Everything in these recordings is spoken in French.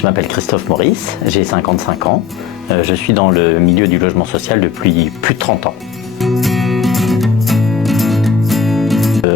Je m'appelle Christophe Maurice, j'ai 55 ans. Je suis dans le milieu du logement social depuis plus de 30 ans.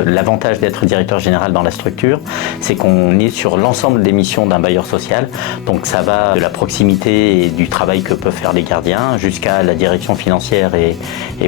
L'avantage d'être directeur général dans la structure, c'est qu'on est sur l'ensemble des missions d'un bailleur social. Donc ça va de la proximité et du travail que peuvent faire les gardiens jusqu'à la direction financière et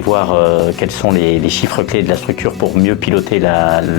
voir quels sont les chiffres clés de la structure pour mieux piloter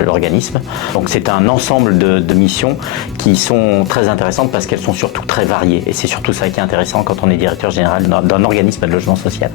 l'organisme. Donc c'est un ensemble de missions qui sont très intéressantes parce qu'elles sont surtout très variées. Et c'est surtout ça qui est intéressant quand on est directeur général d'un organisme de logement social.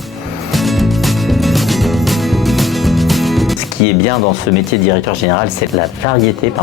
Ce qui est bien dans ce métier de directeur général, c'est la variété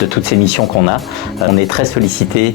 de toutes ces missions qu'on a. On est très sollicité,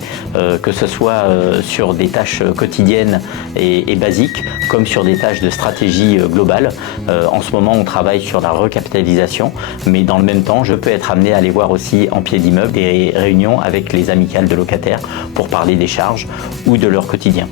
que ce soit sur des tâches quotidiennes et basiques, comme sur des tâches de stratégie globale. En ce moment, on travaille sur la recapitalisation, mais dans le même temps, je peux être amené à aller voir aussi en pied d'immeuble des réunions avec les amicales de locataires pour parler des charges ou de leur quotidien.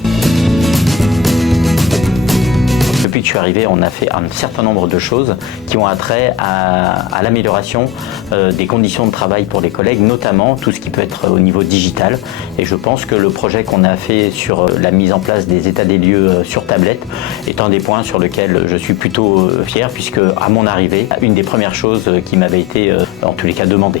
Depuis que je suis arrivé, on a fait un certain nombre de choses qui ont attrait à l'amélioration des conditions de travail pour les collègues, notamment tout ce qui peut être au niveau digital. Et je pense que le projet qu'on a fait sur la mise en place des états des lieux sur tablette est un des points sur lesquels je suis plutôt fier, puisque à mon arrivée, une des premières choses qui m'avait été en tous les cas demandée.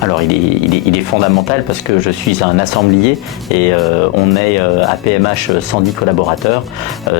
Alors il est fondamental parce que je suis un assemblier et on est à PMH 110 collaborateurs.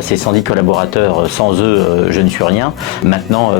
Ces 110 collaborateurs, sans eux, je ne suis rien. Maintenant,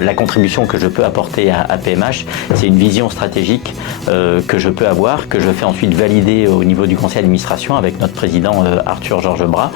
la contribution que je peux apporter à PMH, c'est une vision stratégique que je peux avoir, que je fais ensuite valider au niveau du conseil d'administration avec notre président Arthur Georges Bras,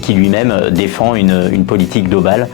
qui lui-même défend une politique globale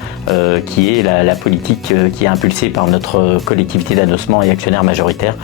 qui est la politique qui est impulsée par notre collectivité d'adossement et actionnaire majoritaire,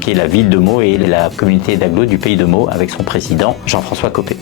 qui est la ville de Meaux et la communauté d'agglo du pays de Meaux avec son président Jean-François Copé.